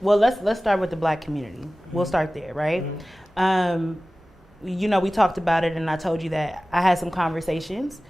Well, let's start with the Black community. We'll start there, right? You know, we talked about it, and I told you that I had some conversations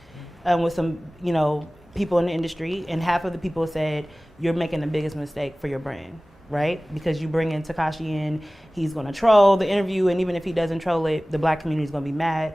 with some, you know, people in the industry, and half of the people said you're making the biggest mistake for your brand, right? Because you bring in Tekashi in, he's going to troll the interview, and even if he doesn't troll it, the Black community is going to be mad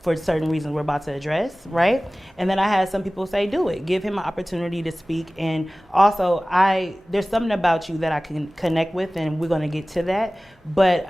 for certain reasons we're about to address, right? And then I had some people say, do it, give him an opportunity to speak. And also, there's something about you that I can connect with, and we're going to get to that. But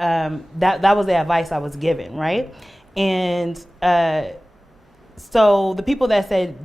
that was the advice I was given, right? And so the people that said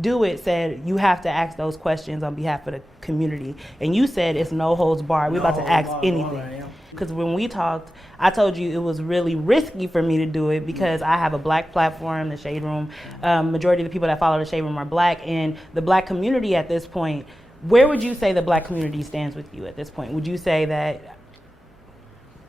do it said you have to ask those questions on behalf of the community. And you said it's no holds barred. We're about to ask anything. Because when we talked, I told you it was really risky for me to do it because I have a Black platform, the Shade Room. Majority of the people that follow the Shade Room are Black. And the Black community at this point, where would you say the Black community stands with you at this point? Would you say that,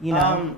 you know,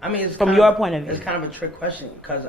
I mean, it's from your point of view? It's kind of a trick question because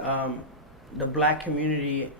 the Black community,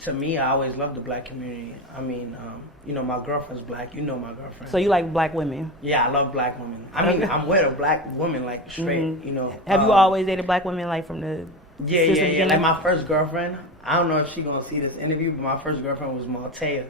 to me, I always loved the Black community. I mean, you know, my girlfriend's Black. You know my girlfriend. So you like Black women? Yeah, I love Black women. I mean, I'm with a Black woman, like, straight, you know. Have you always dated Black women, like, from the Yeah. Like, my first girlfriend, I don't know if she's going to see this interview, but my first girlfriend was Maltea,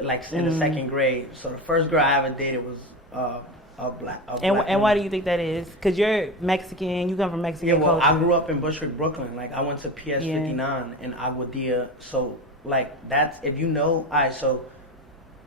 like, in the second grade. So the first girl I ever dated was a black and why do you think that is? Because you're Mexican, you come from Mexican culture. I grew up in Bushwick, Brooklyn. Like, I went to PS59 in Aguadilla. So, like, that's, if you know, so,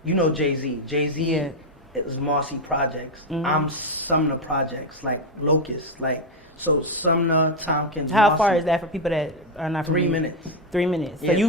you know Jay-Z. Jay-Z is Marcy Projects. I'm Sumner Projects, like, Locust. Like, so Sumner, Tompkins, How Marcy. far is that for people that are not from 3 minutes. 3 minutes. Yeah, so you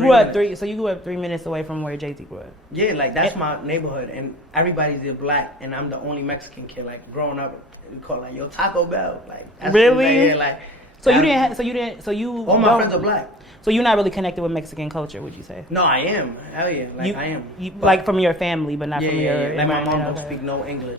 grew up 3 minutes away from where Jay-Z grew up. Yeah, like, that's my neighborhood, and everybody's there Black, and I'm the only Mexican kid. Like, growing up, we call it, like, yo, Taco Bell. Like, that's really? Yeah, like. So you all my friends are Black. So you're not really connected with Mexican culture, would you say? No, I am. Hell yeah, like, I am. Like, from your family, but not from your. Yeah. Like, my mom don't speak no English.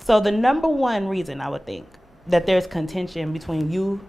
So the number one reason I would think that there's contention between you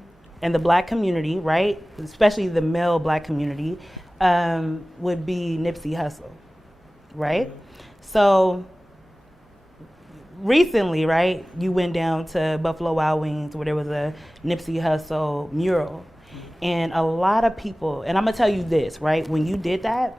and the Black community, right, especially the male Black community, would be Nipsey Hussle, right? So recently, right, you went down to Buffalo Wild Wings where there was a Nipsey Hussle mural. And a lot of people, and I'm going to tell you this, right, when you did that,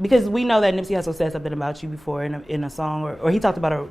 because we know that Nipsey Hussle said something about you before in a song, or he talked about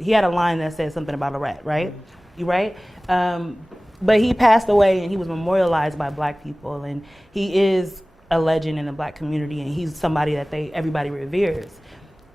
he had a line that said something about a rat, right? You right? But he passed away and he was memorialized by Black people, and he is a legend in the Black community, and he's somebody that everybody reveres.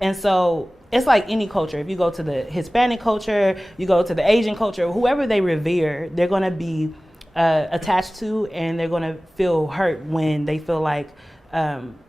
And so it's like any culture. If you go to the Hispanic culture, you go to the Asian culture, whoever they revere, they're going to be attached to, and they're going to feel hurt when they feel like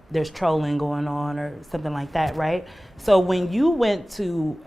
there's trolling going on or something like that, right? So when you went to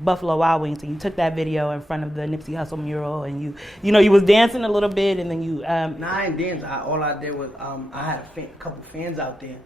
Buffalo Wild Wings and you took that video in front of the Nipsey Hussle mural, and you was dancing a little bit, and then you Nah, I didn't dance. All I did was I had a couple fans out there.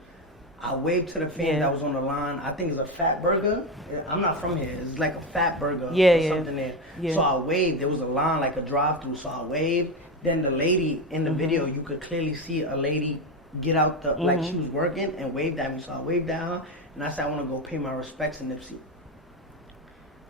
I waved to the fans that was on the line. I think it's a Fat Burger. I'm not from here. It's like a Fat Burger or something there. Yeah. So I waved. There was a line, like a drive-through. So I waved. Then the lady in the video, you could clearly see a lady get out like she was working and waved at me. So I waved at her, and I said, I want to go pay my respects to Nipsey.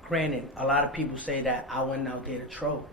Granted, a lot of people say that I went out there to troll.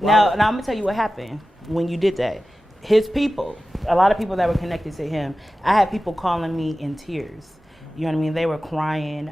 Now I'm going to tell you what happened when you did that. His people, a lot of people that were connected to him, I had people calling me in tears. You know what I mean? They were crying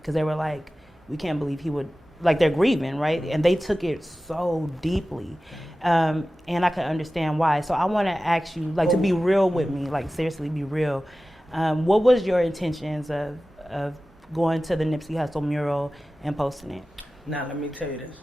because they were like, we can't believe he would, like, they're grieving, right? And they took it so deeply. And I can understand why. So I want to ask you, like, to be real with me, like, seriously be real. What was your intentions of going to the Nipsey Hussle mural and posting it? Now, let me tell you this.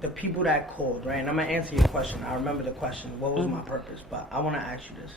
The people that called, right, and I'm going to answer your question. I remember the question, what was my purpose? But I want to ask you this.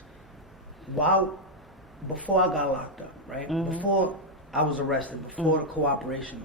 Before I got locked up, right, before I was arrested, before the cooperation,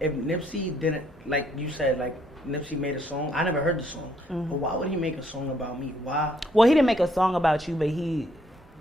if Nipsey didn't, like you said, like, Nipsey made a song. I never heard the song. But why would he make a song about me? Why? Well, he didn't make a song about you, but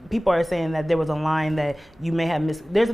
people are saying that there was a line that you may have missed. There's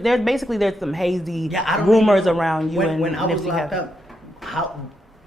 some hazy rumors around you. When I was Nipsey locked up,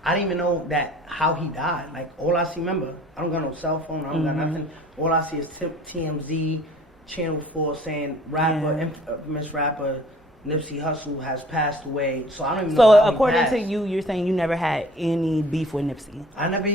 I didn't even know how he died. Like, all I see, remember, I don't got no cell phone. I don't got nothing. All I see is TMZ, Channel 4 saying rapper, infamous rapper, Nipsey Hussle has passed away, so I don't even know. So how according to you, you're saying you never had any beef with Nipsey. I never.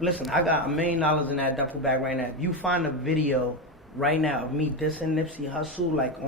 Listen, I got $1 million in that duffel bag right now. If you find a video right now of me dissing Nipsey Hussle, like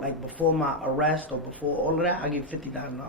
like before my arrest or before all of that, I give $50,000.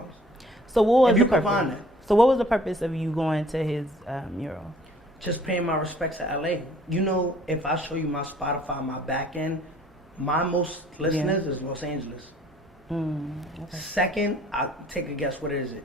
So what was if the you purpose? Find that. So what was the purpose of you going to his mural? Just paying my respects to LA. You know, if I show you my Spotify, my back end, my most listeners is Los Angeles. Okay. Second, I take a guess. What is it?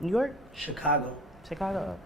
New York? Chicago. Chicago.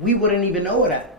We wouldn't even know that.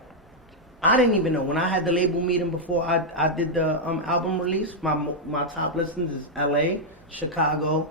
I didn't even know. When I had the label meeting before I did the album release, my top listens is LA, Chicago,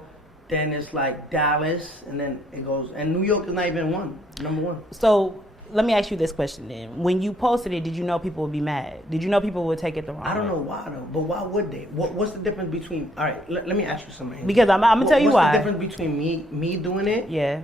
then it's like Dallas, and then it goes. And New York is not even number one. So let me ask you this question then. When you posted it, did you know people would be mad? Did you know people would take it the wrong way? I don't know why though, but why would they? What's the difference between? All right, let me ask you something. Because I'm gonna tell you why. What's the difference between me doing it? Yeah.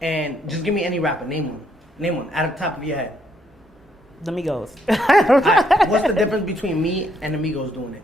And just give me any rapper. Name one out of the top of your head. The Migos. Right, what's the difference between me and the Migos doing it?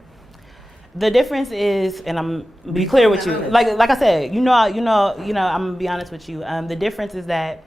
The difference is, and I'm be clear with you. Like I said, I'm gonna be honest with you. The difference is that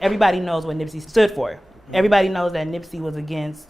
everybody knows what Nipsey stood for. Mm-hmm. Everybody knows that Nipsey was against,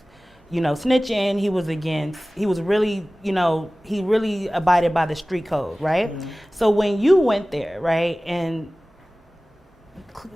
snitching. He really abided by the street code, right? Mm-hmm. So when you went there, right, and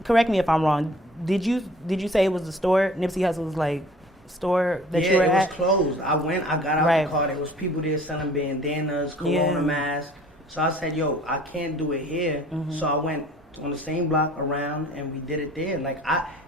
correct me if I'm wrong, did you say it was the store? Nipsey Hussle's like store that you were at? Yeah, it was closed. I got out the car. There was people there selling bandanas, Corona masks. So I said, yo, I can't do it here. Mm-hmm. So I went on the same block around and we did it there.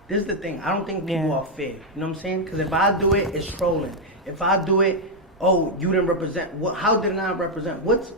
This is the thing. I don't think people are fair. You know what I'm saying? Because if I do it, it's trolling. If I do it, oh, you didn't represent. How did I represent? What's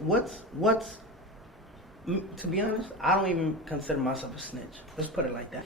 to be honest, I don't even consider myself a snitch. Let's put it like that.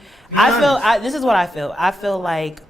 This is what I feel. I feel like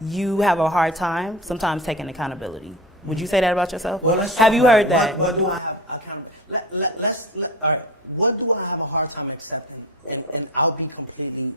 you have a hard time sometimes taking accountability. Would you say that about yourself? Well, have you heard that? What do I have accountability? All right. What do I have a hard time accepting? And I'll be completely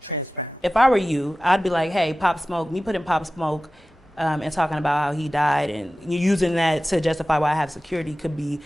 transparent. If I were you, I'd be like, hey, Pop Smoke, me putting Pop Smoke and talking about how he died and you using that to justify why I have security could be,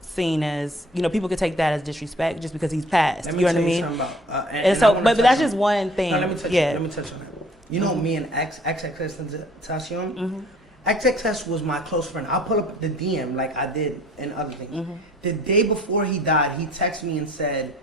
seen as, people could take that as disrespect just because he's passed. You know what I mean? But that's just one thing. No, let me touch on that. You know me and XXXTentacion? Mm-hmm. XXX was my close friend. I'll pull up the DM like I did and other things. Mm-hmm. The day before he died, he texted me and said,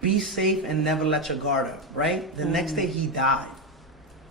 be safe and never let your guard up, right? The next day he died.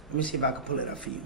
Let me see if I can pull it up for you.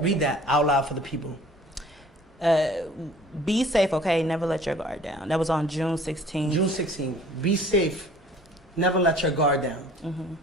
Read that out loud for the people. Be safe, okay? Never let your guard down. That was on June 16th. June 16th. Be safe. Never let your guard down. Mm-hmm.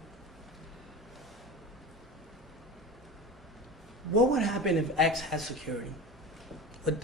What would happen if X had security?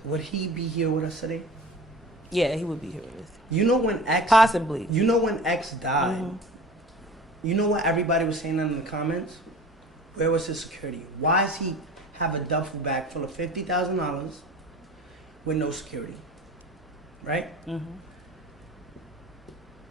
Would he be here with us today? Yeah, he would be here with us. You know when X... Possibly. You know when X died? Mm-hmm. You know what everybody was saying in the comments? Where was his security? Why is he have a duffel bag full of $50,000 with no security? Right? Mm-hmm.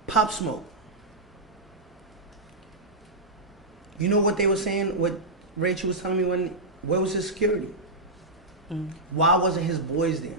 Pop Smoke. You know what they were saying? What Rachel was telling me where was his security? Mm-hmm. Why wasn't his boys there?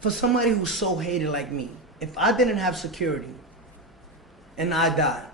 For somebody who's so hated like me, if I didn't have security and I died,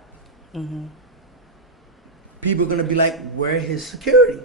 mm-hmm. people are going to be like, where his security?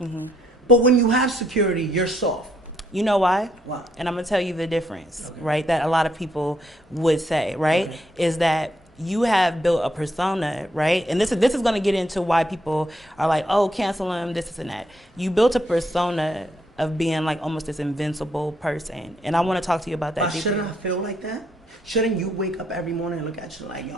Mm-hmm. But when you have security, you're soft. You know why? Why? And I'm going to tell you the difference, right? That a lot of people would say, right? Okay. Is that you have built a persona, right? And this is going to get into why people are like, oh, cancel him, this and that. You built a persona of being like almost this invincible person. And I want to talk to you about that. Shouldn't I feel like that? Shouldn't you wake up every morning and look at you like, yo,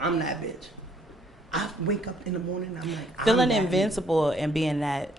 I'm that bitch? I wake up in the morning, I'm like, feeling invincible and being that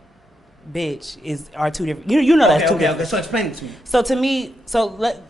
bitch are two different. You know that's two different. Okay. So explain it to me. So to me,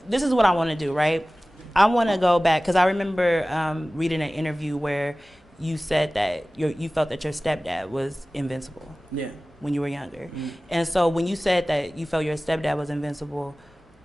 this is what I want to do, right? I want to go back because I remember reading an interview where you said that you felt that your stepdad was invincible. Yeah. When you were younger, and so when you said that you felt your stepdad was invincible,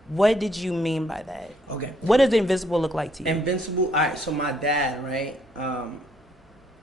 what did you mean by that? Okay. What does invincible look like to you? Invincible. All right. So my dad, right?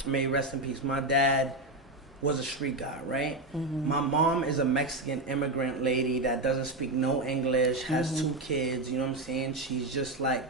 May he rest in peace. My dad was a street guy, right? My mom is a Mexican immigrant lady that doesn't speak no English, has 2 kids, you know what I'm saying? She's just like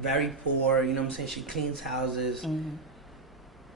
very poor, you know what I'm saying? She cleans houses.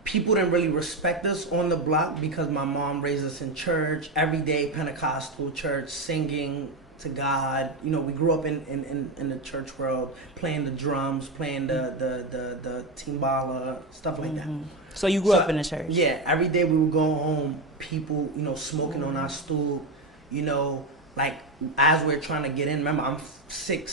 People didn't really respect us on the block because my mom raised us in church, every day, Pentecostal church, singing to God. You know, we grew up in the church world, playing the drums, playing the timbala, stuff like that. So you grew up in the church? Yeah, every day we would go home, people, you know, smoking on our stool, you know, like as we're trying to get in. Remember, I'm 6,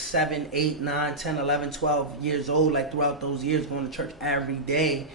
7, 8, 9, 10, 11, 12 years old, like throughout those years going to church every day.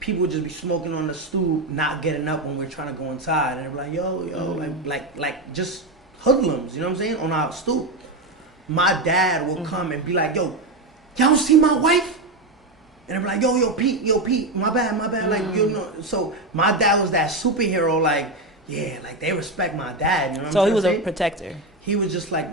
People would just be smoking on the stool, not getting up when we're trying to go inside. And they're like, yo, like just hoodlums, you know what I'm saying, on our stoop. My dad will come and be like, yo, y'all see my wife? And I'm like, yo, Pete, my bad, like, you know. So my dad was that superhero, like, yeah, like they respect my dad, you know what I'm saying? So he was a protector. He was just like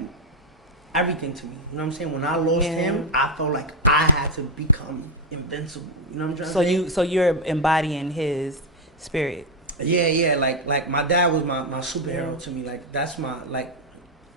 everything to me, you know what I'm saying? When I lost him, I felt like I had to become invincible, you know what I'm trying to say? So you're embodying his spirit. Yeah, like my dad was my superhero to me, like that's my, like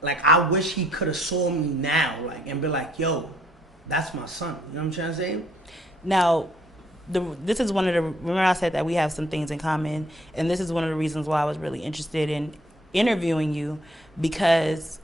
I wish he could have saw me now, like, and be like, yo, that's my son, you know what I'm trying to say? Now, this is one of the, remember I said that we have some things in common, and this is one of the reasons why I was really interested in interviewing you, because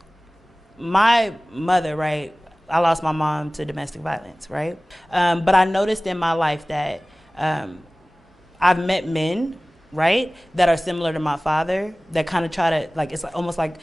my mother, right, I lost my mom to domestic violence, right? But I noticed in my life that I've met men, right, that are similar to my father, that kind of try to, like, it's almost like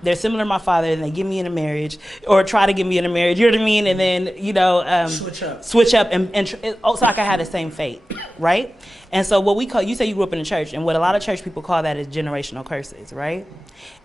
they're similar to my father and they get me in a marriage or try to get me in a marriage, you know what I mean? And then, you know, switch up and so I can have the same fate, right? And so what we call, you say you grew up in the church, and what a lot of church people call that is generational curses, right?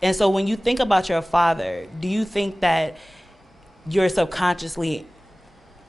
And so when you think about your father, do you think that you're subconsciously,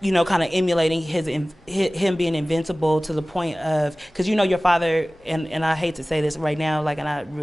you know, kind of emulating him being invincible to the point of, because you know your father, and I hate to say this right now, like, I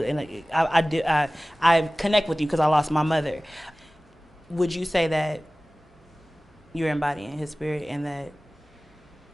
connect with you because I lost my mother. Would you say that you're embodying his spirit and that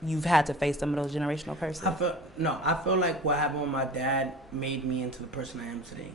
you've had to face some of those generational curses? I feel like what happened with my dad made me into the person I am today.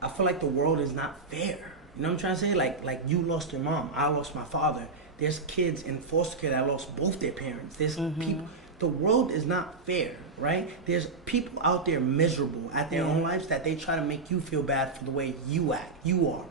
I feel like the world is not fair. You know what I'm trying to say? Like you lost your mom, I lost my father. There's kids in foster care that lost both their parents. There's people. The world is not fair, right? There's people out there miserable at their own lives that they try to make you feel bad for the way you act, you are.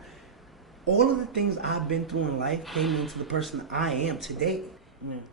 All of the things I've been through in life made me into the person I am today.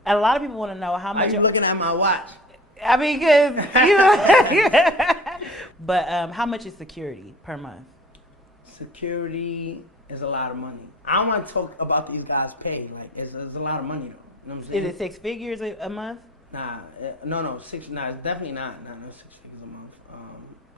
A lot of people want to know how much. Are you looking at my watch? I mean, cause you know. But how much is security per month? Security is a lot of money. I don't want to talk about these guys' pay. Like, it's a lot of money, though. You know what I'm saying? Is it 6 figures a month? Nah, no, it's definitely not. No, 6 figures a month.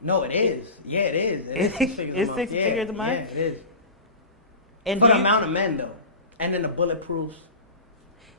No, it is. Yeah, it is. It is 6 figures a month. It's 6 figures a month? Yeah, it is. And for the amount of men, though. And then the bulletproofs.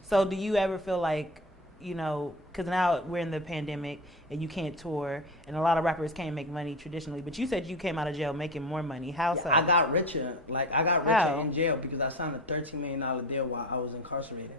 So do you ever feel like, you know, because now we're in the pandemic and you can't tour, and a lot of rappers can't make money traditionally, but you said you came out of jail making more money. How so? I got richer. Like, I got richer in jail because I signed a $13 million deal while I was incarcerated.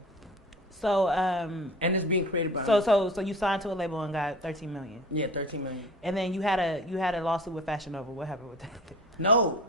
So, and it's being created by So you signed to a label and got $13 million. Yeah, $13 million. And then you had a lawsuit with Fashion Nova. What happened with that? No.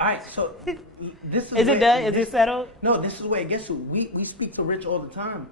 All right, so this is. Is it done? Is it settled? No, this is where. Guess who? We speak to Rich all the time.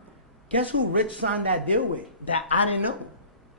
Guess who Rich signed that deal with? That I didn't know.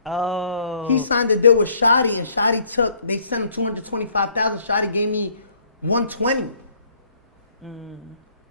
Oh. He signed the deal with Shotty, and Shotty they sent him $225,000. Shotty gave me $120.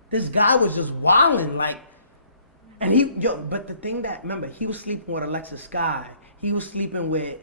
This guy was just wilding, like, and but the thing that, remember, he was sleeping with Alexis Sky. He was sleeping with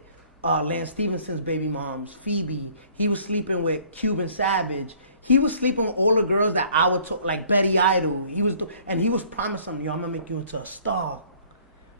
Lance Stevenson's baby moms, Phoebe. He was sleeping with Cuban Savage. He was sleeping with all the girls that I would talk, like Betty Idol. He was promising them, yo, I'm gonna make you into a star.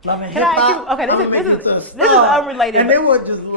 Love and hip hop. Okay, this is unrelated. And they would just be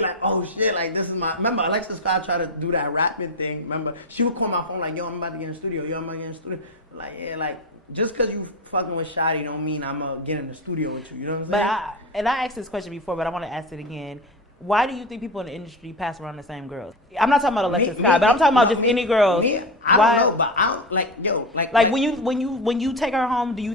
like, oh shit, like this is my. Remember, Alexis Scott tried to do that rapping thing. Remember, she would call my phone like, yo, I'm about to get in the studio. Yo, I'm about to get in the studio. Like, yeah, like just because you fucking with Shotty don't mean I'm gonna get in the studio with you. You know what I'm saying? But I asked this question before, but I want to ask it again. Why do you think people in the industry pass around the same girls? I'm not talking about Alexis Sky, but I'm talking about just any girls. I don't know, but I don't like when you take her home, do you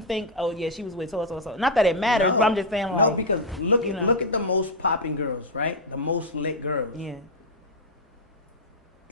think, oh yeah, she was with so? Not that it matters, but I'm just saying like, no, because look at the most popping girls, right? The most lit girls. Yeah.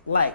Like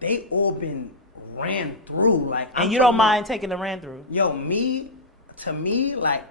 they all been ran through. Like, and you don't mind taking the ran through. To me, like,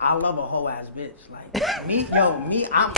I love a whole ass bitch. Like me, I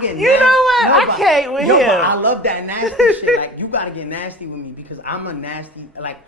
get. You know what? I can't with him. I love that nasty shit. Like, you gotta get nasty with me because I'm a nasty. Like,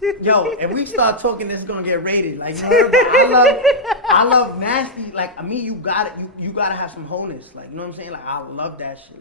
if we start talking, this is gonna get rated. Like, you heard, I love nasty. Like, me, you gotta have some wholeness. Like, you know what I'm saying? Like, I love that shit.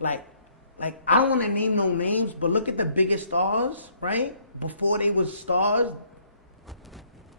Like, I don't want to name no names, but look at the biggest stars, right? Before they was stars,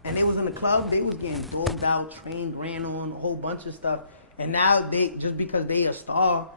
and they was in the club, they was getting dogged out, trained, ran on, a whole bunch of stuff. And now they, just because they a star,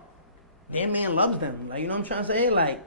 their man loves them. Like, you know what I'm trying to say? Like,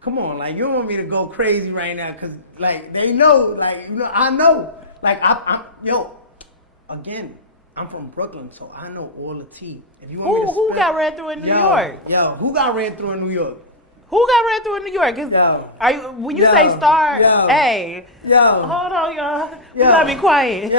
come on, like, you don't want me to go crazy right now, because, like, they know, like, you know, I know. Like, again, I'm from Brooklyn, so I know all the tea. If you want me to who got ran through in New York? Who got ran through in New York? Who got ran through in New York? Are you, when you say star, hey, hold on, y'all. We gotta be quiet.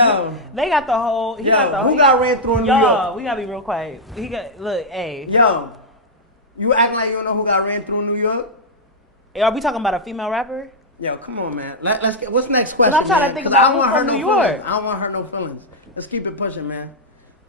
They got the whole. Who got ran through in New York? We gotta be real quiet. Hey. You act like you don't know who got ran through in New York? Are we talking about a female rapper? Yo, come on, man. Let's get. What's the next question? I'm trying to think about who's from New York. I don't want to hurt no feelings. Let's keep it pushing, man.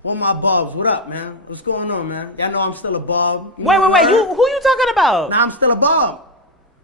What my bobs? What up, man? What's going on, man? Y'all know I'm still a bob. Wait. Who you talking about? Nah, I'm still a bob.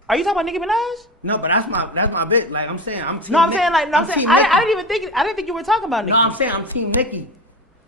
Are you talking about Nicki Minaj? No, but that's my bitch. Like, I'm saying, I'm team. No, I'm saying I didn't think you were talking about Nicki. No, I'm saying I'm team Nicki.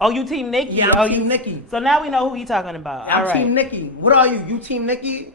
Oh, you team Nicki? Yeah, I'm team Nicki. So now we know who you talking about. Yeah, I'm team Nicki. What are you? You team Nicki?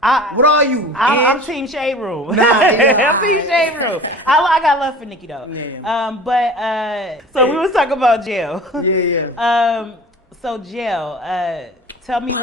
What are you? I'm Team Shade Room. Nah, I'm Team Shade Room. I got love for Nicki though. Yeah. So we was talking about jail. Yeah. So jail. Tell me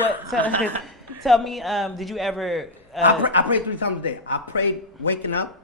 tell me. Did you ever? I prayed 3 times a day. I prayed waking up.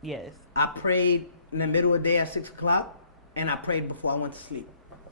Yes. I prayed in the middle of the day at 6 o'clock, and I prayed before I went to sleep.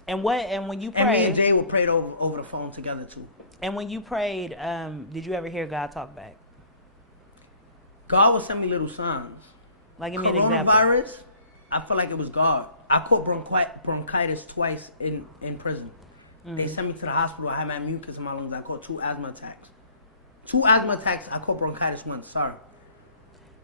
And when you prayed? And me and Jay would pray over the phone together too. And when you prayed, did you ever hear God talk back? God would send me little signs. Like, give me an example. Coronavirus, I feel like it was God. I caught bronchitis twice in prison. Mm-hmm. They sent me to the hospital. I had my mucus in my lungs. I caught 2 asthma attacks. 2 asthma attacks. I caught bronchitis once. Sorry.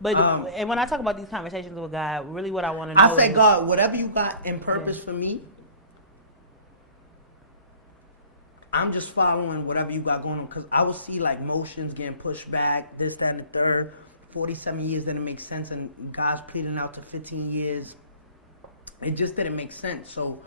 But and when I talk about these conversations with God, really what I want to know I say, God, whatever you got in purpose for me, I'm just following whatever you got going on, because I will see like motions getting pushed back, this, that, and the third. 47 years didn't make sense, and God's pleading out to 15 years. It just didn't make sense. So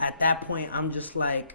at that point, I'm just like,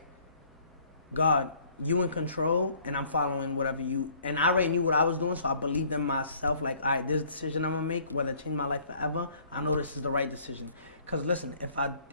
God, you in control, and I'm following whatever you. And I already knew what I was doing, so I believed in myself. Like, all right, this decision I'm gonna make, whether it change my life forever, I know this is the right decision. Because listen,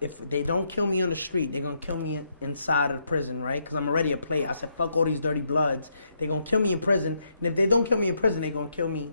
if they don't kill me on the street, they're going to kill me inside of the prison, right? Because I'm already a player. I said, fuck all these dirty bloods. They're going to kill me in prison. And if they don't kill me in prison, they're going to kill me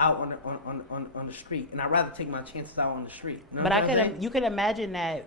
out on the street. And I'd rather take my chances out on the street. You know but you can imagine that.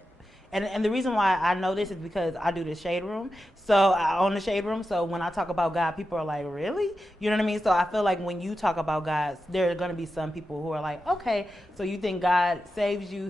And the reason why I know this is because I do the Shade Room. So I own the Shade Room. So when I talk about God, people are like, really? You know what I mean? So I feel like when you talk about God, there are going to be some people who are like, okay, so you think God saves you.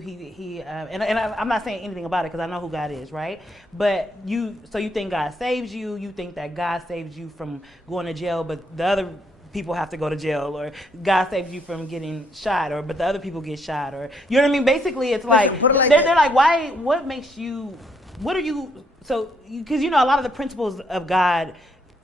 And I'm not saying anything about it because I know who God is, right? But you think God saves you. You think that God saves you from going to jail, but the other people have to go to jail, or God saves you from getting shot, but the other people get shot, or you know what I mean? Basically, it's like, they're like, why? What makes you? What are you? So, because you know, a lot of the principles of God,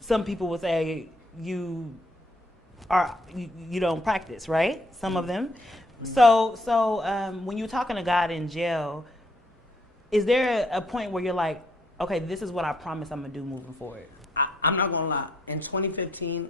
some people will say you don't practice, right? Some of them. So when you're talking to God in jail, is there a point where you're like, okay, this is what I promise I'm gonna do moving forward? I'm not gonna lie. In 2015.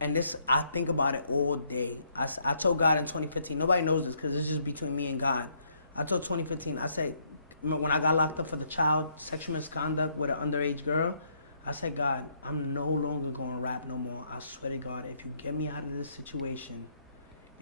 And this, I think about it all day. I told God in 2015, nobody knows this because it's just between me and God. I told 2015, I said, when I got locked up for the child sexual misconduct with an underage girl, I said, God, I'm no longer going to rap no more. I swear to God, if you get me out of this situation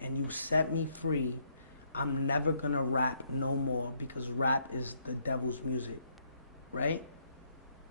and you set me free, I'm never gonna rap no more because rap is the devil's music, right?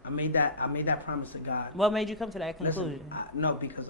I made that promise to God. What made you come to that conclusion? Listen, because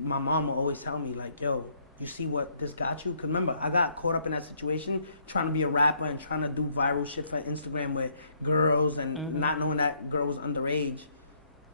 my mom will always tell me like, yo, you see what this got you? Because remember, I got caught up in that situation trying to be a rapper and trying to do viral shit for Instagram with girls and not knowing that girl was underage.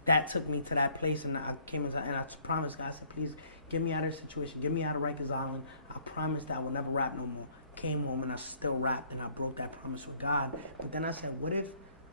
That took me to that place, and I came and I promised God, I said, please get me out of this situation. Get me out of Rikers Island. I promised I will never rap no more. Came home and I still rapped, and I broke that promise with God. But then I said, what if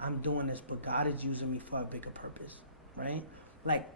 I'm doing this, but God is using me for a bigger purpose, right? Like,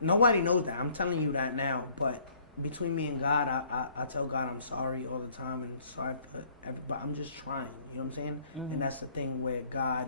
nobody knows that. I'm telling you that now, but between me and God, I tell God I'm sorry all the time and sorry for everybody. I'm just trying, you know what I'm saying? And that's the thing where God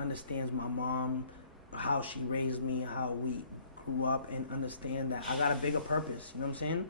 understands my mom, how she raised me, how we grew up, and understand that I got a bigger purpose, you know what I'm saying?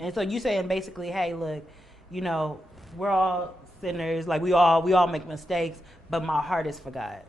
And so you saying basically, hey, look, you know, we're all sinners, like we all make mistakes, but my heart is for God.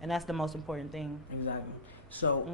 And that's the most important thing. Exactly. So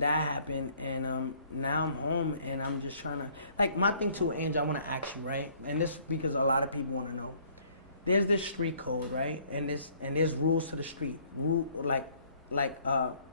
that happened, and now I'm home, and I'm just trying to, like, my thing too, Angie, I want to ask you, right? And this because a lot of people want to know. There's this street code, right? And there's rules to the street,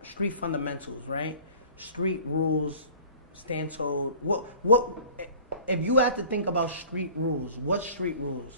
street fundamentals, right? Street rules stand told. What if you had to think about street rules? What street rules?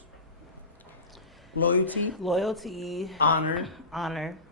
Loyalty, honor,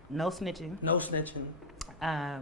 no snitching. I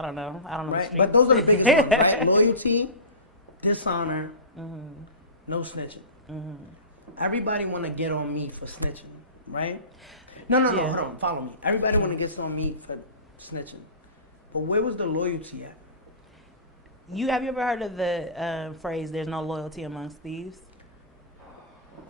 don't know. Right, but those are the biggest ones, right? Loyalty, dishonor, no snitching. Everybody want to get on me for snitching, right? No, hold on, follow me. Everybody want to get on me for snitching, but where was the loyalty at? Have you ever heard of the phrase "there's no loyalty amongst thieves"?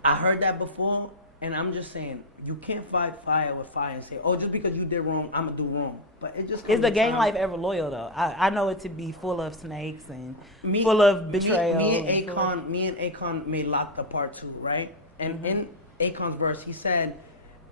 I heard that before, and I'm just saying, you can't fight fire with fire and say, oh, just because you did wrong, I'm going to do wrong. But it just is the gang life ever loyal, though? I know it to be full of snakes and full of betrayal. Me and Akon made Locked Up Part 2, right? And in Akon's verse, he said,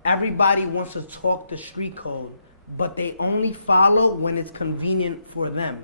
everybody wants to talk the street code, but they only follow when it's convenient for them.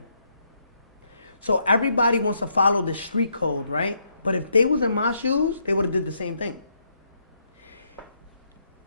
So everybody wants to follow the street code, right? But if they was in my shoes, they would have did the same thing.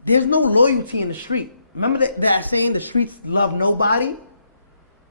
There's no loyalty in the street. Remember that saying, the streets love nobody? You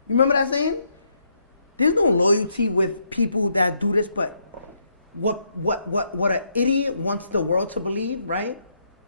remember that saying? There's no loyalty with people that do this, but what an idiot wants the world to believe, right?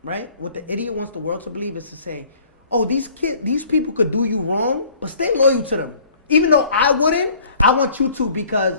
Right? What the idiot wants the world to believe is to say, oh, these people could do you wrong, but stay loyal to them. Even though I wouldn't, I want you to, because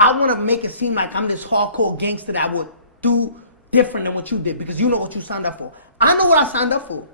I want to make it seem like I'm this hardcore gangster that would do different than what you did, because you know what you signed up for. I know what I signed up for.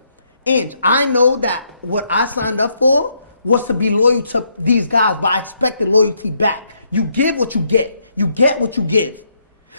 And I know that what I signed up for was to be loyal to these guys, but I expected loyalty back. You give what you get. You get what you give.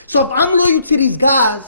So if I'm loyal to these guys,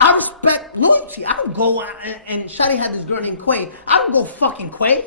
I respect loyalty. I don't go and Shadi had this girl named Quay. I don't go fucking Quay.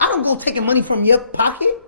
I don't go taking money from your pocket.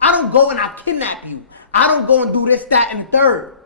I don't go and I kidnap you. I don't go and do this, that, and the third.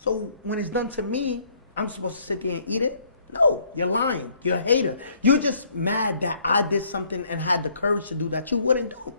So when it's done to me, I'm supposed to sit there and eat it? No, you're lying. You're a hater. You're just mad that I did something and had the courage to do that you wouldn't do.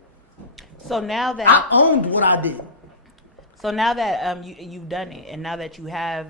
So now that I owned what I did. So now that you've done it, and now that you have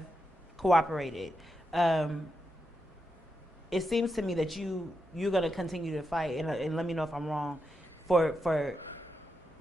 cooperated, it seems to me that you're gonna continue to fight, and let me know if I'm wrong, for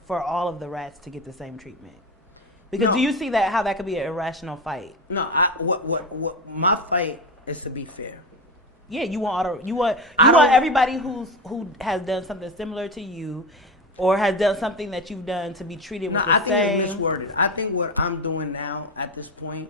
all of the rats to get the same treatment. Because do you see how that could be an irrational fight? No, what my fight is to be fair. Yeah, you want everybody who has done something similar to you, or has done something that you've done, to be treated with the same. I think it's misworded. I think what I'm doing now at this point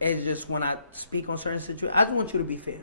is just when I speak on certain situations, I just want you to be fair.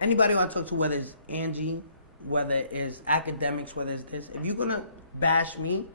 Anybody who I talk to, whether it's Angie, whether it's academics, whether it's this, if you're gonna bash me,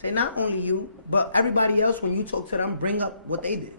say not only you, but everybody else, when you talk to them, bring up what they did.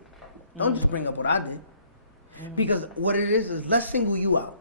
Don't just bring up what I did. Because what it is let's single you out.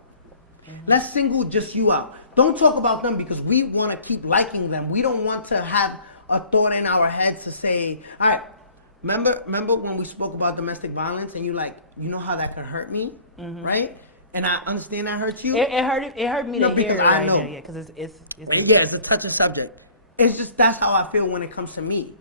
Let's single just you out. Don't talk about them, because we want to keep liking them. We don't want to have a thought in our heads to say, all right, remember when we spoke about domestic violence, and you know how that could hurt me, right? And I understand that hurts you. It hurt me to hear it I know. Yeah, because it's a touchy subject. It's just, that's how I feel when it comes to me.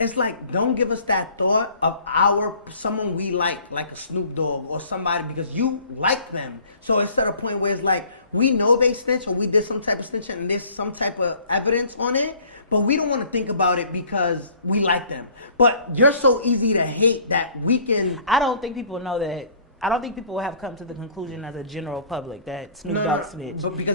it's like, don't give us that thought of someone we like a Snoop Dogg or somebody, because you like them. So it's at a point where it's like, we know they snitch or we did some type of snitching and there's some type of evidence on it, but we don't want to think about it because we like them. But you're so easy to hate that we can... I don't think people know that. I don't think people have come to the conclusion as a general public that Snoop Dogg snitched. But because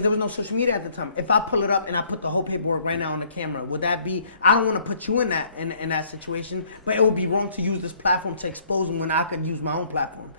there was no social media at the time. If I pull it up and I put the whole paperwork right now on the camera, would that be... I don't want to put you in that situation, but it would be wrong to use this platform to expose them when I could use my own platform.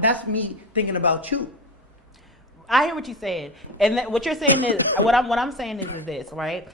That's me thinking about you. I hear what you're saying. And what you're saying is... what I'm saying is this, right?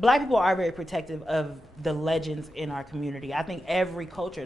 Black people are very protective of the legends in our community. I think every culture,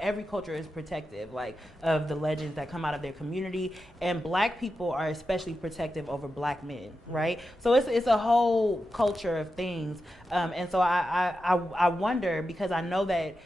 every culture is protective, like, of the legends that come out of their community. And black people are especially protective over black men, right? So it's a whole culture of things. And so I wonder, because I know that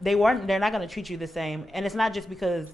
they're not going to treat you the same. And it's not just because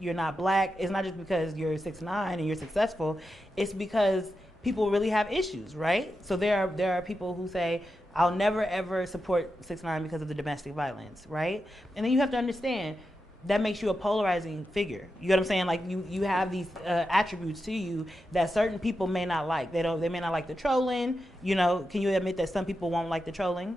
you're not black. It's not just because you're 6ix9ine and you're successful. It's because people really have issues, right? So there are people who say, I'll never ever support 6ix9ine because of the domestic violence, right? And then you have to understand that makes you a polarizing figure. You know what I'm saying? Like, you have these attributes to you that certain people may not like. They may not like the trolling. Can you admit that some people won't like the trolling?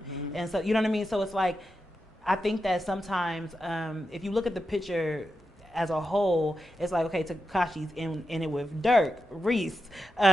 Mm-hmm. And so, you know what I mean? So it's like, I think that sometimes if you look at the picture as a whole, it's like, okay, Tekashi's in it with Dirk, Reese, you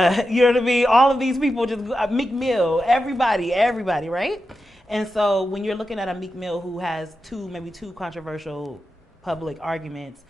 know what I mean? All of these people, just Meek Mill, everybody, right? And so when you're looking at a Meek Mill who has maybe two controversial public arguments,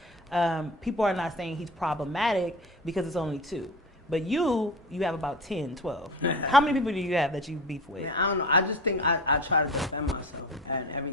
people are not saying he's problematic because it's only two. But you have about 10, 12. How many people do you have that you beef with? Man, I don't know. I just think I try to defend myself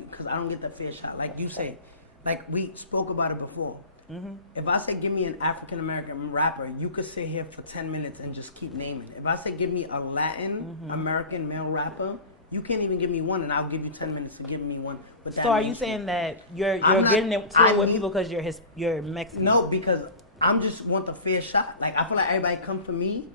because I don't get the fair shot. Like you say, like we spoke about it before. Mm-hmm. If I say give me an African American rapper, you could sit here for 10 minutes and just keep naming. If I say give me a Latin American male rapper, you can't even give me one, and I'll give you 10 minutes to give me one. So are you saying that you're getting it with people because you're Mexican? No, because I'm just want the fair shot. Like, I feel like everybody come for me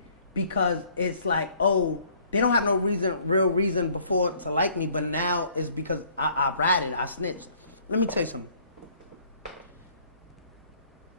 because it's like, oh, they don't have no real reason before to like me, but now it's because I ratted, I snitched. Let me tell you something.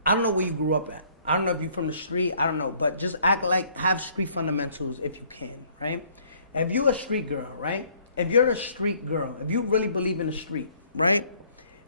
I don't know where you grew up at. I don't know if you're from the street. I don't know. But just have street fundamentals if you can, right? If you're a street girl, right? If you're a street girl, if you really believe in the street, right?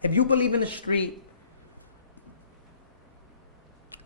If you believe in the street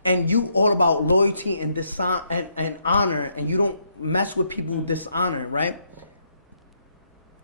and you all about loyalty and honor, and you don't mess with people who dishonor, right?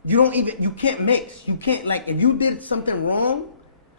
You can't mix. You can't, like, if you did something wrong,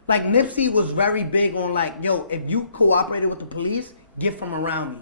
like, Nipsey was very big on, like, yo, if you cooperated with the police, get from around me.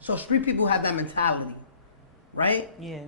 So street people have that mentality, right? Yeah.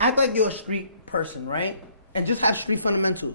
Act like you're a street person, right? And just have street fundamentals.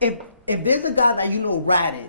If there's a guy that you know ratted,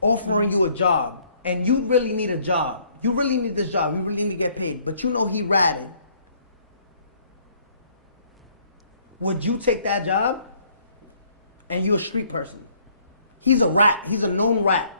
offering you a job, and you really need a job, you really need this job, you really need to get paid, but you know he ratted, would you take that job? And you're a street person. He's a rat. He's a known rat.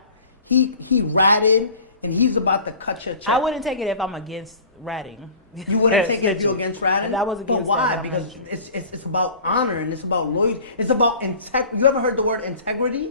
He ratted, and he's about to cut your check. I wouldn't take it if I'm against ratting. You wouldn't take it if you're against ratting? That was against. But why? Because it's about honor, and it's about loyalty. It's about integrity. You ever heard the word integrity?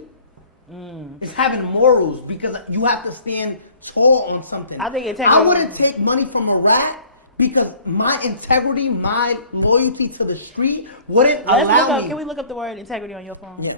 It's having morals, because you have to stand tall on something. I think integrity. I wouldn't take money from a rat. Because my integrity, my loyalty to the street wouldn't allow me. Can we look up the word integrity on your phone? Yeah.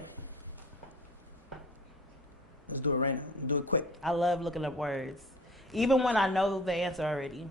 Let's do it right now. Let's do it quick. I love looking up words. Even when I know the answer already.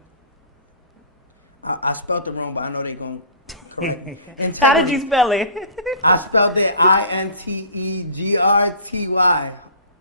I spelled it wrong, but I know they're going to correct. How did you spell it? I spelled it Integrty.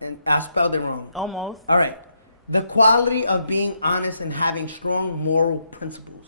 And I spelled it wrong. Almost. All right. The quality of being honest and having strong moral principles.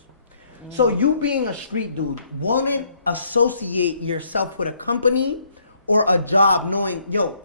So you being a street dude, wouldn't associate yourself with a company or a job knowing, yo,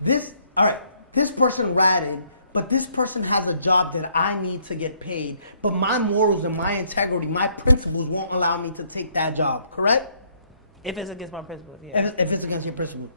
this person ratted, but this person has a job that I need to get paid, but my morals and my integrity, my principles won't allow me to take that job, correct? If it's against my principles, yeah. If it's against your principles.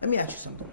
Let me ask you something.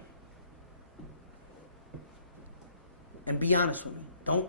And be honest with me.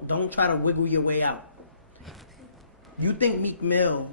Don't try to wiggle your way out. You think Meek Mill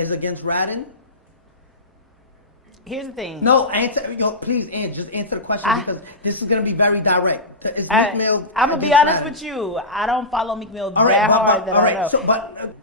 is against ratting? Here's the thing. No, please, just answer the question because this is gonna be very direct. Is Meek Mill? I'm gonna be honest with you. I don't follow Meek Mill that hard. All right, so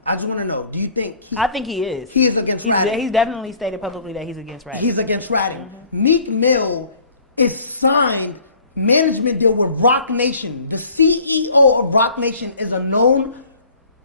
I just want to know. Do you think? I think he is. He is against ratting. He's definitely stated publicly that he's against ratting. He's against ratting. Mm-hmm. Meek Mill is signed management deal with Roc Nation. The CEO of Roc Nation is a known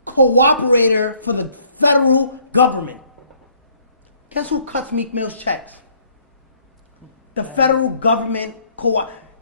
cooperator for the federal government. Guess who cuts Meek Mill's checks? The federal government.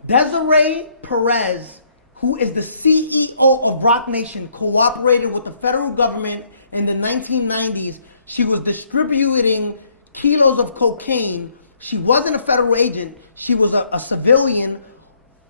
Desiree Perez, who is the CEO of Roc Nation, cooperated with the federal government in the 1990s. She was distributing kilos of cocaine. She wasn't a federal agent. She was a civilian,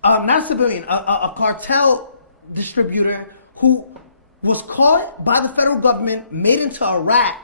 a cartel distributor who was caught by the federal government, made into a rat,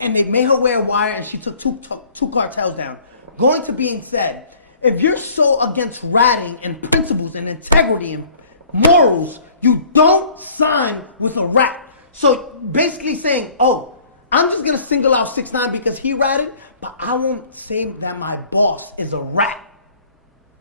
and they made her wear a wire, and she took two cartels down. Going to being said, if you're so against ratting and principles and integrity and morals, you don't sign with a rat. So basically saying, oh, I'm just going to single out 6ix9ine because he ratted, but I won't say that my boss is a rat.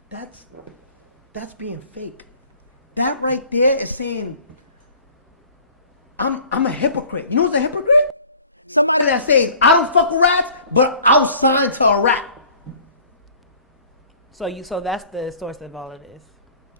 That's being fake. That right there is saying, I'm a hypocrite. You know what's a hypocrite? That says, I don't fuck with rats, but I'll sign to a rat. So that's the source of all of this.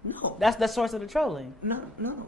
No. That's the source of the trolling. No.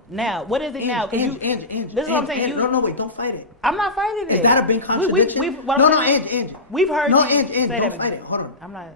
Now, what is it now? Angie, this is what I'm saying. No, wait, don't fight it. I'm not fighting it. Is that a big contradiction? Angie. We've heard Angie, don't fight it. Hold on. I'm not.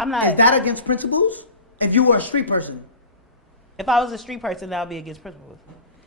I'm not. Is that against principles? If you were a street person? If I was a street person, that would be against principles.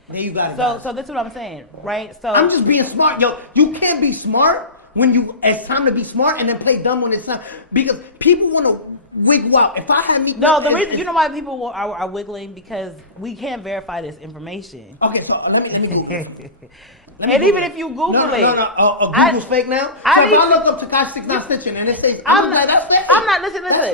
There you got it. So this is what I'm saying, right? So I'm just being smart. Yo, you can't be smart when it's time to be smart and then play dumb when it's time. Because people want to wiggle out. If I had me... No, the reason... You know why people are wiggling? Because we can't verify this information. Okay, so let me Google it. Even if you Google it... No. Google's fake now? If I look up Tekashi 6ix9ine snitching and it says... that's fake. I'm not... Listen. That's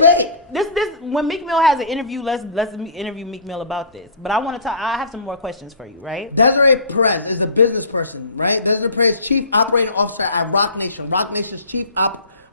fake. This when Meek Mill has an interview, let's interview Meek Mill about this. But I want to talk... I have some more questions for you, right? Desiree Perez is a business person, right? Desiree Perez, Chief Operating Officer at Roc Nation. Roc Nation's Chief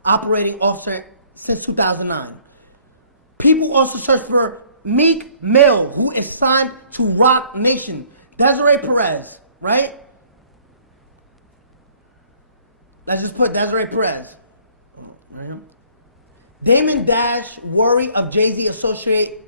Operating Officer since 2009. People also search for Meek Mill, who is signed to Roc Nation. Desiree Perez, right? Let's just put Desiree Perez. Right. Damon Dash, worry of Jay-Z associate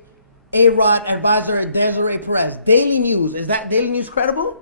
A-Rod advisor Desiree Perez. Daily News. Is that Daily News credible?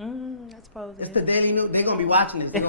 I suppose it's the Daily News. They're gonna be watching this. They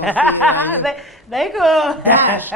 could. Dash,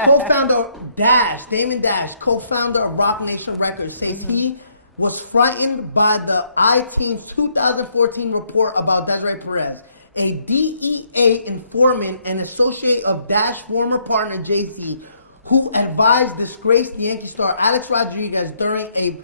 Damon Dash, co-founder of Roc Nation Records, says he was frightened by the I-Team's 2014 report about Desiree Perez, a DEA informant and associate of Dash former partner Jay-Z, who advised disgraced Yankee star Alex Rodriguez during a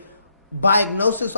diagnosis,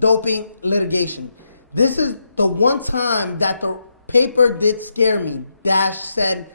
doping litigation. This is the one time that the paper did scare me, Dash said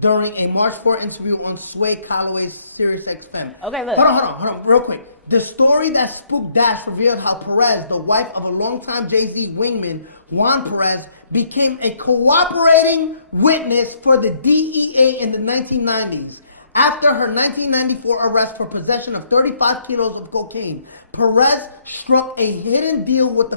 during a March 4 interview on Sway Calloway's Sirius XM. Okay, look. Hold on, real quick. The story that spooked Dash revealed how Perez, the wife of a longtime Jay-Z wingman, Juan Perez, became a cooperating witness for the DEA in the 1990s. After her 1994 arrest for possession of 35 kilos of cocaine, Perez struck a hidden deal with the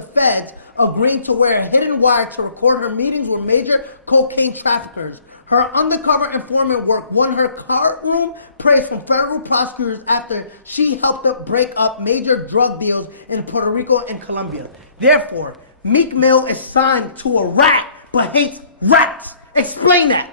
feds, agreeing to wear a hidden wire to record her meetings with major cocaine traffickers. Her undercover informant work won her courtroom praise from federal prosecutors after she helped to break up major drug deals in Puerto Rico and Colombia. Therefore, Meek Mill is signed to a rat but hates rats. Explain that.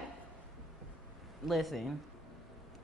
Listen,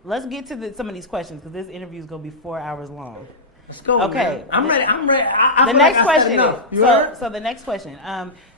let's get to some of these questions because this interview is going to be 4 hours long. Let's go. Okay, man. I'm ready. The next question. So the next question.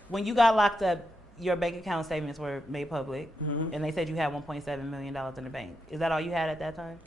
When you got locked up, your bank account statements were made public, and they said you had $1.7 million in the bank. Is that all you had at that time?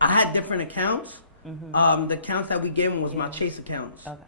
I had different accounts. The accounts that we gave them was my Chase accounts. Okay.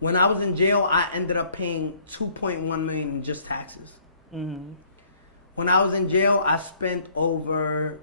When I was in jail, I ended up paying $2.1 million in just taxes. When I was in jail, I spent over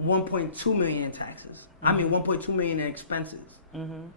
$1.2 million in taxes. I mean, $1.2 million in expenses. And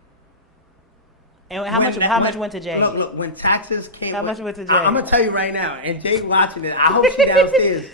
how much went to Jay? Look, when taxes came... How much went to Jay? I'm going to tell you right now, and Jay watching it, I hope she downstairs.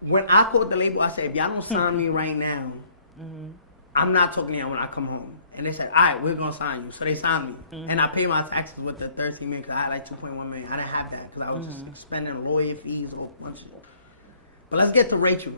When I called the label, I said, if y'all don't sign me right now, I'm not talking to y'all when I come home. And they said, all right, we're going to sign you. So they signed me. And I paid my taxes with the 13 million because I had like 2.1 million. I didn't have that because I was just spending lawyer fees, a whole bunch of stuff. But let's get to Rachel.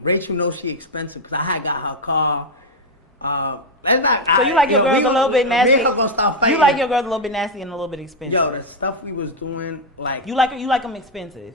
Rachel knows she expensive because I had got her car. Let's not. So you like your girls a little bit nasty? Me and her gonna start fighting. You like your girls a little bit nasty and a little bit expensive. Yo, the stuff we was doing, like you like them expensive.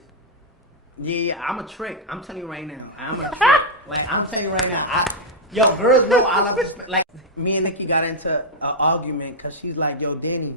Yeah, I'm a trick. I'm telling you right now, I'm a trick. Like I'm telling you right now, yo, girls know I love to spend. Like me and Nikki got into an argument because she's like, yo, Danny,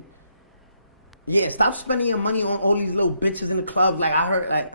yeah, stop spending your money on all these little bitches in the club. Like I heard, like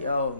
yo.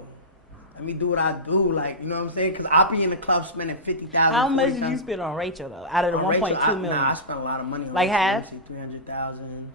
Let me do what I do, like, you know what I'm saying? Because I'll be in the club spending $50,000. How much did you spend on Rachel, though, out of the 1.2 million? Nah, I spent a lot of money on like half? 300,000,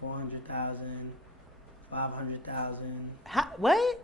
400,000, 500,000. What?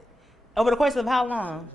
Over the course of how long?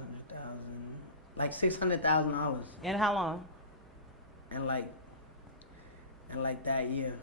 600,000. Like $600,000. And how long? And like that year.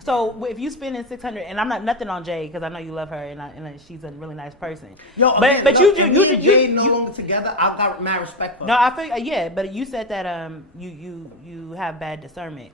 So if you spending 600, and I'm not nothing on Jay because I know you love her and she's a really nice person. Yo, but look, you Jay no longer together. I've got mad respect for her. No, I feel yeah, but you said that you have bad discernment.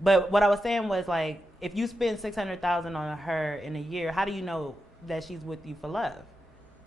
But what I was saying was like if you spend 600,000 on her in a year, how do you know that she's with you for love?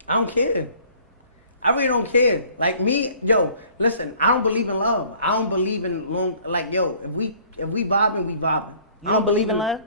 I don't care. I really don't care. Like me, yo, listen, I don't believe in love. I don't believe in long. Like yo, if we vibing, we vibing. You don't believe in love?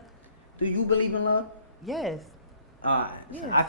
Do you believe in love? Yes. Alright. Yes. I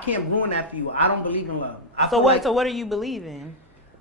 can't ruin that for you. I don't believe in love. So what do you believe in?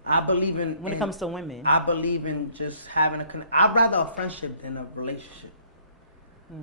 I believe in when it comes to women. I believe in just having I'd rather a friendship than a relationship.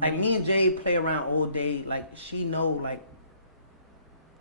Like me and Jay play around all day. Like she know like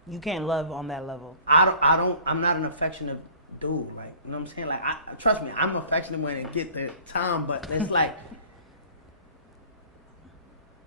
you can't love on that level. I'm not an affectionate dude. Like you know what I'm saying? Like trust me, I'm affectionate when I get the time, but it's like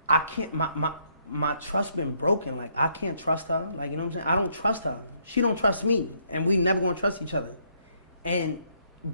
I can't, my trust been broken. Like, I can't trust her. Like, you know what I'm saying? I don't trust her. She don't trust me. And we never gonna trust each other.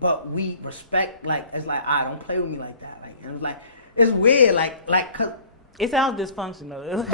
But we respect, like, it's like, don't play with me like that. Like, and it's like, it's weird. Cause it sounds dysfunctional.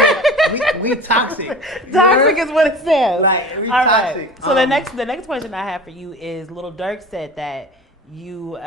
we toxic. Toxic is what it says. Like, we all toxic. Right. So the next question I have for you is Lil Durk said that you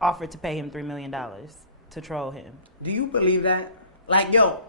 offered to pay him $3 million to troll him. Do you believe that? Like, yo,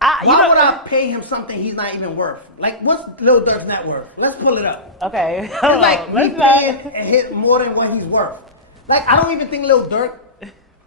why would I pay him something he's not even worth? Like, what's Lil Durk's net worth? Let's pull it up. Okay. It's like, we paying hit more than what he's worth. Like, I don't even think Lil Durk,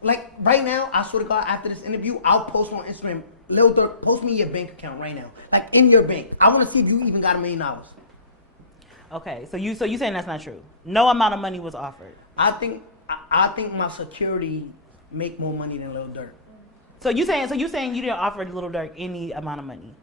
like, right now, I swear to God, after this interview, I'll post on Instagram, Lil Durk, post me your bank account right now. Like, in your bank. I want to see if you even got $1 million. Okay, so you saying that's not true? No amount of money was offered. I think my security make more money than Lil Durk. So you saying you didn't offer Lil Durk any amount of money?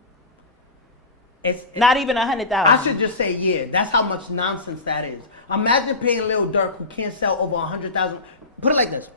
It's not even 100,000. I should just say yeah. That's how much nonsense that is. Imagine paying Lil Durk who can't sell over 100,000. Put it like this.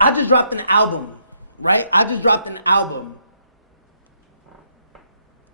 I just dropped an album, right?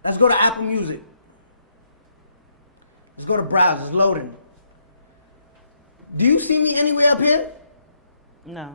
Let's go to Apple Music. Let's go to browse. It's loading. Do you see me anywhere up here? No.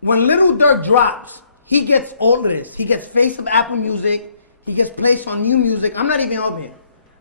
When Lil Durk drops, he gets all of this. He gets face of Apple Music. He gets placed on New Music. I'm not even up here.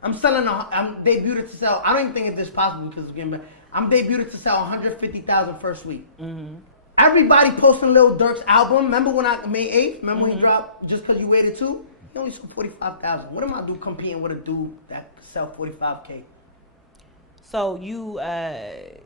I'm debuted to sell. I don't even think it's this possible because again, I'm debuted to sell 150,000 first week. Mm-hmm. Everybody posting Lil Durk's album. Remember when May 8th? Remember when he dropped Just Cause You Waited Too? He only sold 45,000. What am I do competing with a dude that sell 45K? So you okay,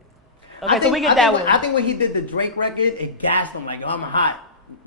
so we get that one. I think when he did the Drake record, it gassed him like, oh, I'm hot.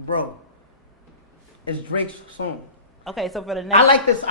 Bro, it's Drake's song. Okay, so for the next... I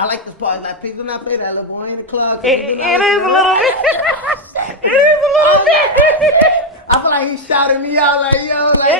like this part. Like, please do not play that little boy in the club. It is a little bit. It is a little bit. I feel like he shouted me out like, yo, like...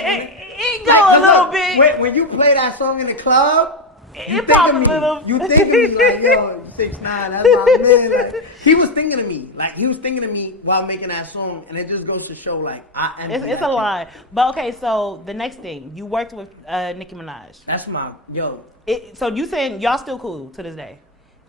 It go a little bit. When you play that song in the club, you think of me. You think of me like, yo, 6ix9ine, that's my man. Like, he was thinking of me. Like, he was thinking of me while making that song, and it just goes to show, like, it's a lie. But, okay, so the next thing, you worked with Nicki Minaj. That's my, yo. So you saying y'all still cool to this day?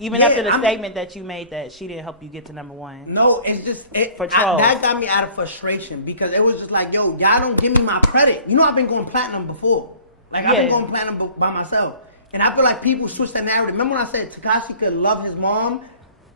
Even after the statement that you made that she didn't help you get to number one. No, it's just for trolls. That got me out of frustration because it was just like, yo, y'all don't give me my credit. You know, I've been going platinum before. Like I've been going platinum by myself, and I feel like people switch the narrative. Remember when I said Tekashi could love his mom,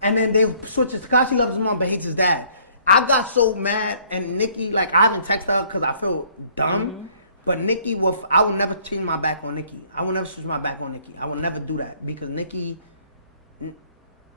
and then they switched to Tekashi loves his mom but hates his dad. I got so mad, and Nikki, like I haven't texted her because I feel dumb. But Nikki, I will never change my back on Nikki. I will never switch my back on Nikki. I will never do that because Nikki.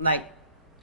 Like,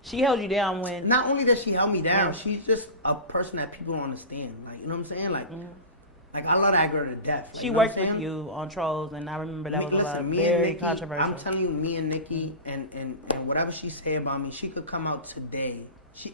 she held you down when. Not only does she held me down, she's just a person that people don't understand. Like, you know what I'm saying? Like, like I love that girl to death. Like, she worked with you on Trolls, and I remember that was very controversial. I'm telling you, me and Nikki, and whatever she say about me, she could come out today.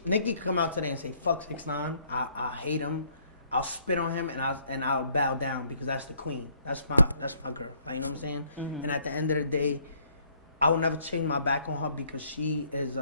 Nikki could come out today and say, "Fuck 6ix9ine. I hate him. I'll spit on him, and I'll bow down because that's the queen. That's my girl. Like, you know what I'm saying? And at the end of the day. I will never change my back on her because she is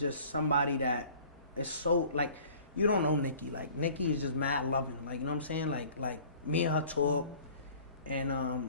just somebody that is so, like, you don't know Nikki. Like, Nikki is just mad loving. Like, you know what I'm saying? Like me and her talk, and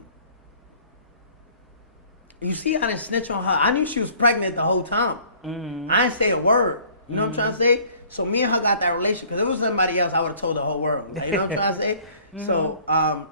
you see I didn't snitch on her. I knew she was pregnant the whole time. I didn't say a word. You know what I'm trying to say? So me and her got that relationship. Because if it was somebody else, I would have told the whole world. Like, you know what I'm trying to say? So,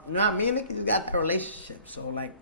me and Nikki just got that relationship. So, like,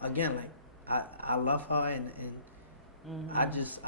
again, like, I love her, and I just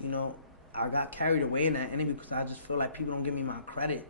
you know, I got carried away in that ending because I just feel like people don't give me my credit,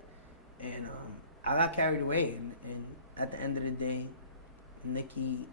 and I got carried away, and at the end of the day, Nikki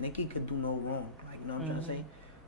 could do no wrong, like, you know what I'm trying to say?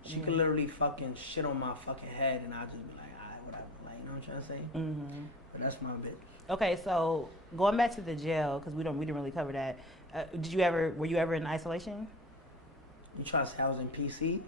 She could literally fucking shit on my fucking head, and I just be like, alright, whatever, like, you know what I'm trying to say? But that's my bitch. Okay, so going back to the jail, because we didn't really cover that. Were you ever in isolation? You try to say I was in PC?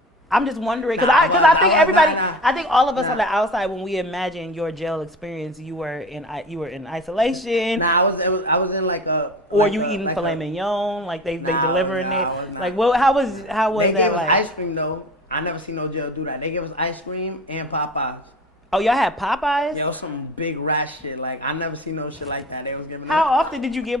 I'm just wondering because I think everybody, I think all of us on the outside, when we imagine your jail experience, you were in isolation. Nah, I was in like a. Or you eating filet mignon, like they delivering it. Like, well, how was they that gave like? Us ice cream though. I never seen no jail do that. They gave us ice cream and Popeyes. Oh, y'all had Popeyes? Yo, some big rat shit. Like, I never seen no shit like that. They was giving. How often did you get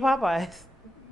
Popeyes?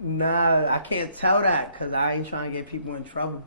Nah, I can't tell that because I ain't trying to get people in trouble.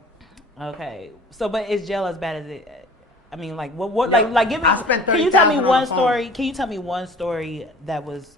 Okay, so but is jail as bad as it? I mean, like what? Like give me. Can you tell me one story? Can you tell me one story that was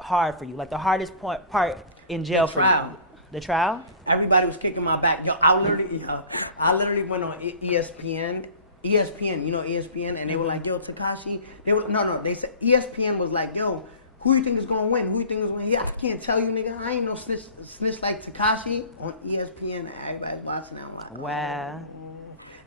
hard for you? Like the hardest part in jail for you? The trial. Everybody was kicking my back. Yo, I literally went on ESPN. ESPN, you know ESPN, and they were like, yo, Tekashi. They said ESPN was like, yo. Who you think is gonna win? Who you think is gonna win? Yeah, I can't tell you, nigga. I ain't no snitch like Tekashi on ESPN. Everybody's watching that. I'm like, wow.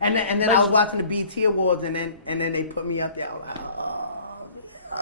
And then I was watching the BT Awards, and then they put me up there. I was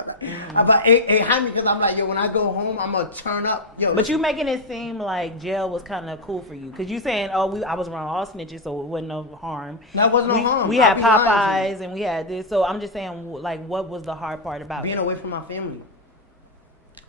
like, but it had me because I'm like, yo, when I go home, I'm gonna turn up, yo. But you making it seem like jail was kind of cool for you because you saying, oh, I was around all snitches, so it wasn't no harm. That wasn't no harm. We had Popeyes and we had this, so I'm just saying, like, what was the hard part about being away from my family?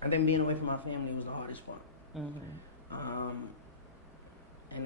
I think being away from my family was the hardest part. And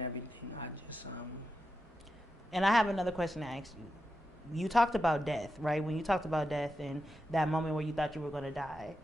everything. And I have another question to ask you. You talked about death, right? When you talked about death and that moment where you thought you were going to die,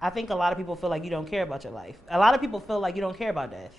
I think a lot of people feel like you don't care about your life. A lot of people feel like you don't care about death.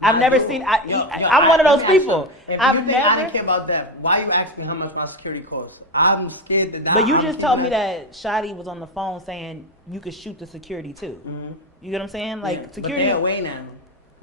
I've never seen. I'm one of those people. I didn't care about that. Why you asking how much my security costs? I'm scared to die. But you just told me that Shotty was on the phone saying you could shoot the security too. You get what I'm saying? Like security. But they're away now.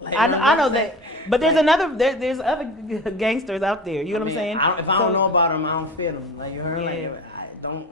Like, I know that, but there's there's other gangsters out there. You know what I'm saying? If I don't know about them, I don't fear them. Like you heard,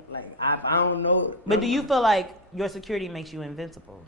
like I don't know. But do you feel like your security makes you invincible?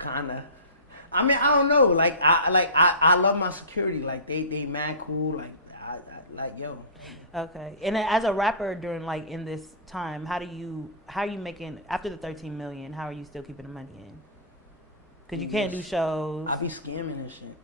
Kinda. I mean, I don't know. Like I love my security. Like they mad cool. Like yo. Okay. And then as a rapper during in this time, how are you making after the 13 million? How are you still keeping the money in? Because you can't do shows. I be scamming and shit.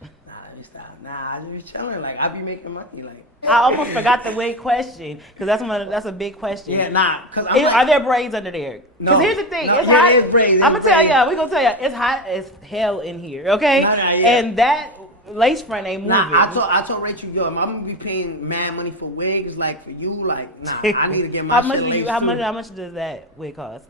Let me stop. I just be chilling. Like I be making money. Like I almost forgot the wig question because that's a big question. Yeah, Cause are there braids under there? No. Because here's the thing, it's hot. It is braids. I'm gonna tell y'all. We're gonna tell y'all it's hot as hell in here. Okay. And that lace front ain't moving. I told Rachel, yo, I'm gonna be paying mad money for wigs, like for you, like I need to get my how much does that wig cost?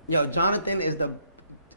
Yo, Jonathan is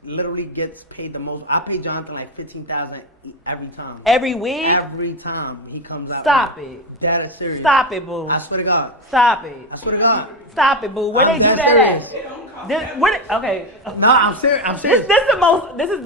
literally gets paid the most. I pay Jonathan like $15,000 every time. Every week? Every time he comes out. Stop it. That is serious. Stop it, boo. I swear to God. Stop it. I swear to God. Stop it, boo. Where they do that at? Okay. No, I'm serious. I'm serious. This is the most. This is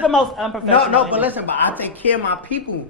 the most unprofessional. No, but listen. But I take care of my people.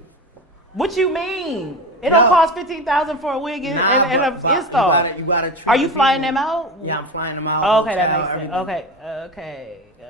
What you mean? It don't cost $15,000 for a wig and an install. You gotta Are you flying them out? Yeah, I'm flying them out. Oh, okay, that makes sense. Okay.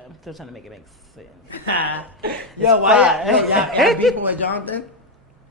I'm still trying to make it make sense. Yo, why y'all beefing with Jonathan?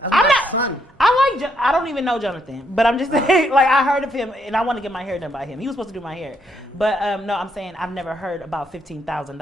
That's my son. I don't even know Jonathan, but I'm just saying, like, I heard of him, and I want to get my hair done by him. He was supposed to do my hair, but no, I'm saying I've never heard about $15,000.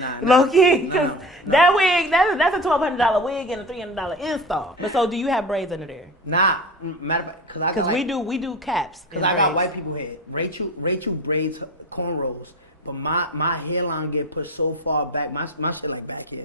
Nah. Low key, because that wig, that's a $1,200 wig and a $300 install. But so, do you have braids under there? Nah, matter of fact, because we do caps. Because I got white people head. Rachel braids cornrows, but my hairline get pushed so far back. My shit like back here.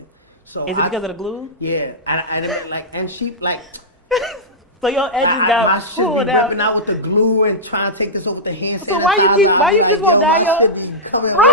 So is it because of the glue? Yeah, I didn't like, and she like. So your edges got pulled out. Ripping out with the glue and trying to take this over with the hand sanitizer. So why you just won't dye your? Bro,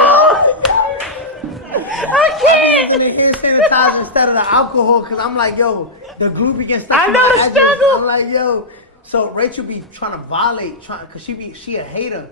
I can't. And the hand sanitizer instead of the alcohol, because I'm like, yo, the glue be getting stuck. I know the struggle. I'm like, yo. So Rachel be trying to violate, cause she a hater.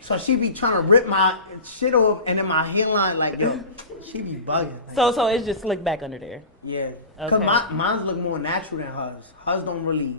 So she be trying to rip my shit off, and then my hairline, like, yo, she be bugging. Like, so it's just slick back under there. Yeah. Cause mine's look more natural than hers. Hers don't really.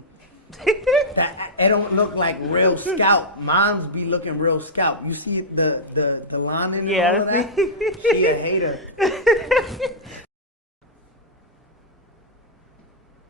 It don't look like real scalp. Mine's be looking real scalp. You see the line in there? Yeah. That? She a hater.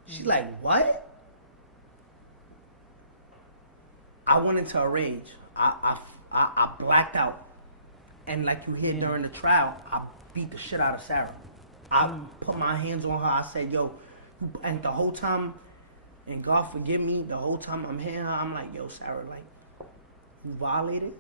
She's like, what? I went into a rage. I blacked out, and like you hear during the trial, I beat the shit out of Sarah. I put my hands on her. I said, yo, and the whole time, and God forgive me, the whole time I'm hitting her, I'm like, yo, Sarah, like, you violated?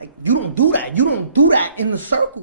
Like, you don't do that. You don't do that in the circle.